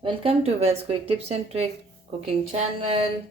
Welcome to Wells Quick Tips and Tricks cooking channel,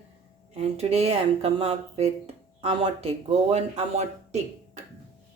and today I am come up with Amottik, Goan Amottik,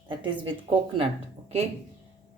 that is with coconut. Okay,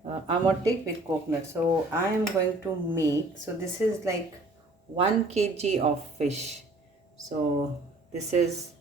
Amottik with coconut. So I am going to make, so this is like 1 kg of fish. So this is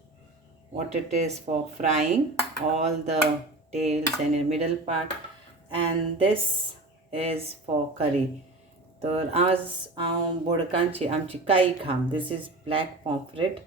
what it is for frying, all the tails and the middle part, and this is for curry. तर आज हांव बोडकांची आमची काई खाम. This is black pomfret.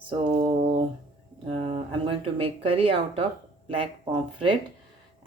So I'm going to make curry out of black pomfret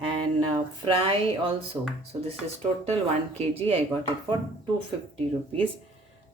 and fry also. So this is total 1 kg. I got it for 250 rupees.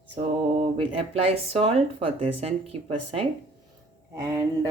So we'll apply salt for this and keep aside. And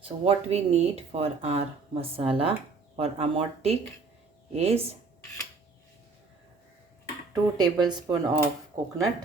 so what we need for our masala for Amottik is 2 tablespoons of coconut.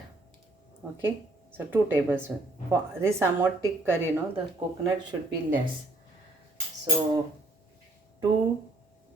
Okay, so 2 tablespoons for this Amottik curry. The coconut should be less, so 2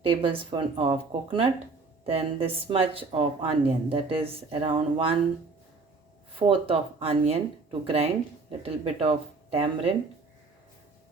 tablespoons of coconut. Then this much of onion, that is around 1/4 of onion to grind, little bit of tamarind.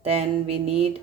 Then we need,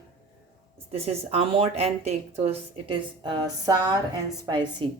this is Ambot and thick, so it is sour and spicy.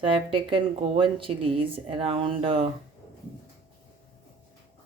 So I have taken Goan chilies around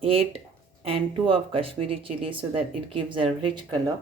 8 and 2 of Kashmiri chilies, so that it gives a rich color.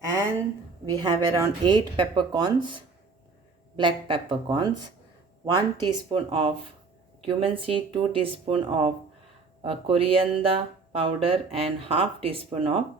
And we have around 8 peppercorns, black peppercorns, 1 teaspoon of cumin seed, 2 teaspoon of coriander powder, and 1/2 teaspoon of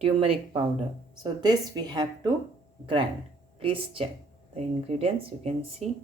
turmeric powder. So this we have to grind. Please check the ingredients, you can see.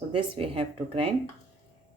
So this we have to grind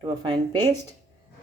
to a fine paste.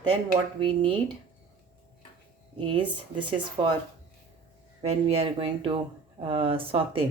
Then what we need is, this is for when we are going to saute.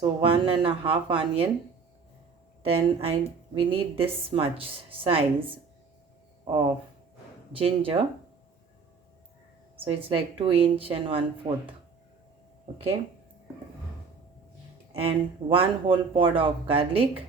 So 1.5 onion. Then we need this much size of ginger. So it's like 2 inch and 1/4. Okay. And 1 whole pod of garlic.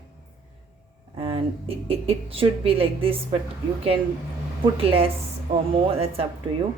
And it should be like this, but you can put less or more, that's up to you.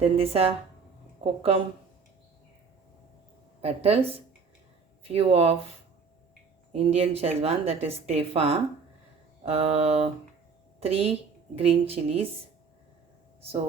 Then these are kokum petals, few of Indian Shezwan, that is tefa, 3 green chilies. So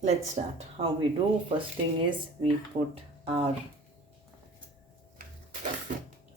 let's start. How we do? First thing is we put our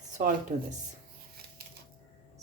salt to this.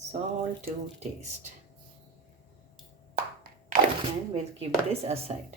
Salt to taste, and we'll keep this aside.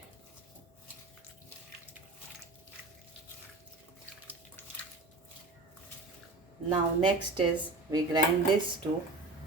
Now next is we grind this to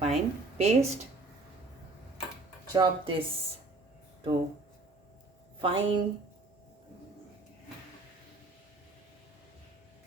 fine paste. Chop this to fine.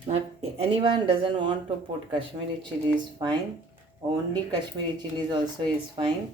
Now if anyone doesn't want to put Kashmiri chilies, fine. Only Kashmiri chilies also is fine,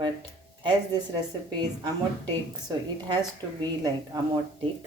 but as this recipe is Amottik, so it has to be like Amottik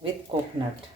with coconut.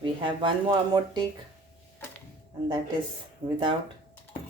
We have one more Amottik, and that is without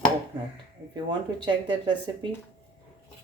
coconut. If you want to check that recipe,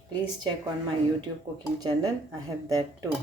please check on my YouTube cooking channel. I have that too.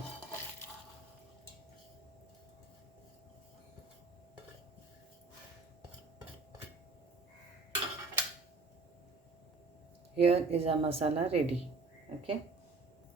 Here is our masala ready. Okay,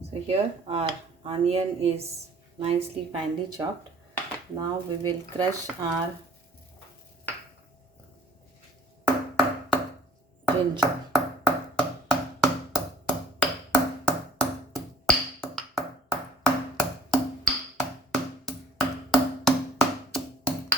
so here our onion is nicely finely chopped. Now we will crush our ginger.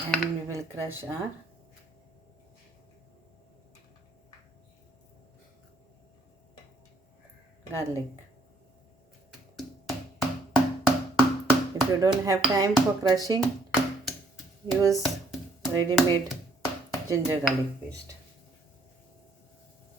And we will crush our garlic. If you don't have time for crushing, use ready-made ginger garlic paste.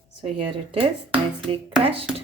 So here it is, nicely crushed.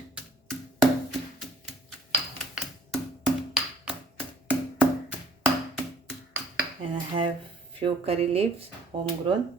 And I have few curry leaves. homegrown.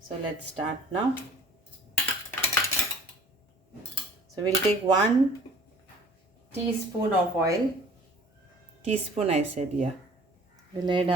So let's start now. So we'll take 1 teaspoon of oil. Teaspoon I said, yeah. We'll add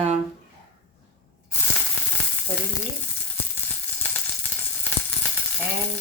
curry leaves and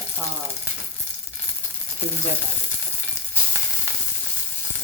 ginger garlic.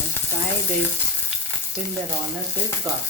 And fry this till the rawness is gone.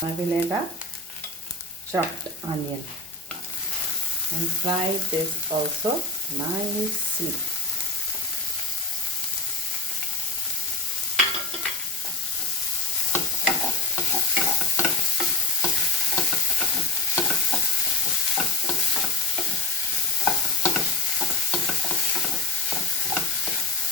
I will add a chopped onion and fry this also nicely.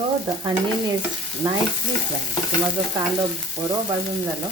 So the onion is nicely fried. So माझो कांदो बरो भाजून जालो.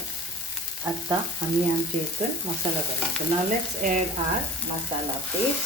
आता आम्ही आमच्या इथून मसाला घालू. So now let's add our masala paste.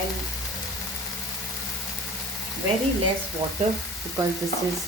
And very less water because this is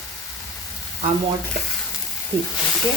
Amottik, okay?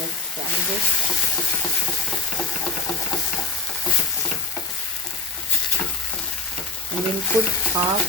Let's try this. And we'll put half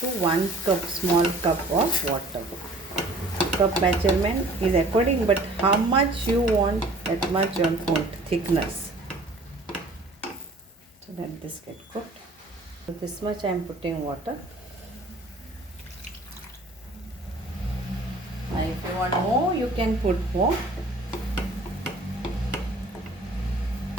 to 1 cup, small cup of water. Cup measurement is according, but how much you want, that much you want thickness. So that this get cooked. So this much I am putting water. And if you want more, you can put more.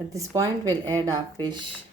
At this point, we'll add our fish,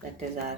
that is our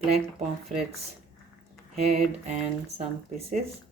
black pomfret's head and some pieces.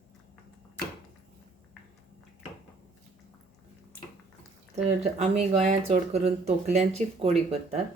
तर आम्ही गोंया चड करून तोकल्यांचीच कोडी करतात,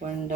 पण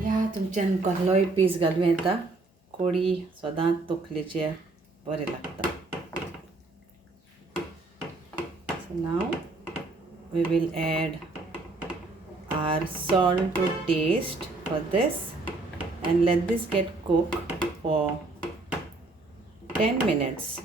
ह्या तुमच्यान कसलोय पीस घालूं येता. कोडी सदांच तोकलेचे बरें लागता. So now we will add our salt to taste for this and let this get cooked for 10 minutes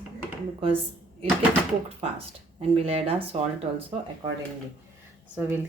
because it gets cooked fast, and we'll add our salt also accordingly. So we'll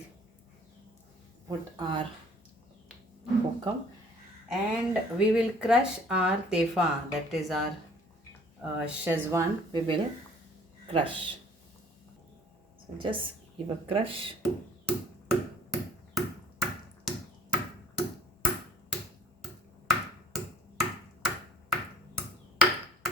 put our kokum and we will crush our tefa, that is our Szechuan, we will crush. So just give a crush.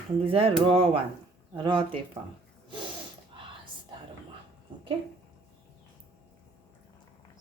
And these are raw one, raw tefa. It's the aroma. Okay.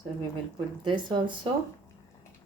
So we will put this also,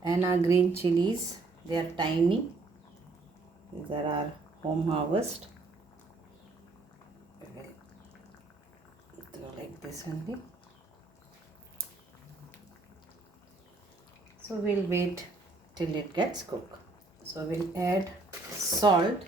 and our green chilies. They are tiny. These are our home harvest. We will throw like this only. So we'll wait till it gets cooked. So we'll add salt,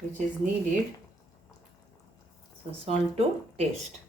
which is needed. So salt to taste.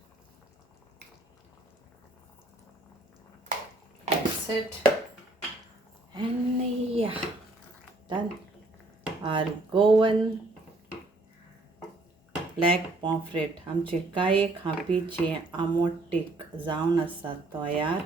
That's it. And yeah, done. Our Goan black pomfret आमचे काय खापीचे Amottik जावन आसा तयार.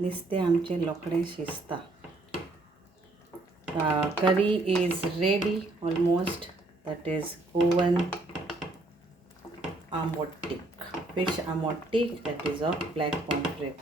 नुस्तें आमचे लोकडें शिजता. Curry is ready almost. that is Goan Ambottik. Fish Amottik, that is of black pomfret.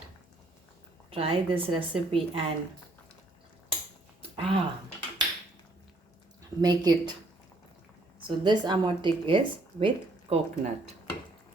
Try this recipe and make it. So this Amottik is with coconut,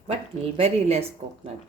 but very less coconut.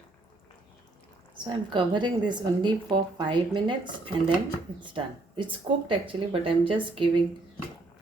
So I'm covering this only for 5 minutes and then it's done. It's cooked actually, but I'm just giving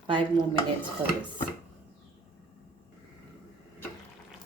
5 more minutes for this.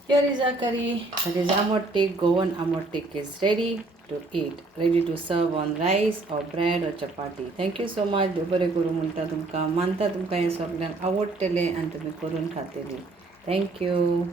Here is our curry, that is Amottik. Goan Amottik is ready to eat, ready to serve on rice or bread or chapati. Thank you so much. बरे करून म्हणटा तुमकां मानता तुमकां हें सगळ्यांक आवडटलें आनी तुमी करून खातली. Thank you.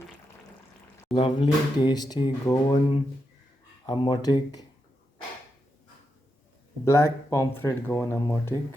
Lovely, tasty Goan Amottik, black pomfret Goan Amottik.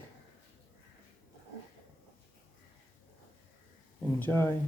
Enjoy.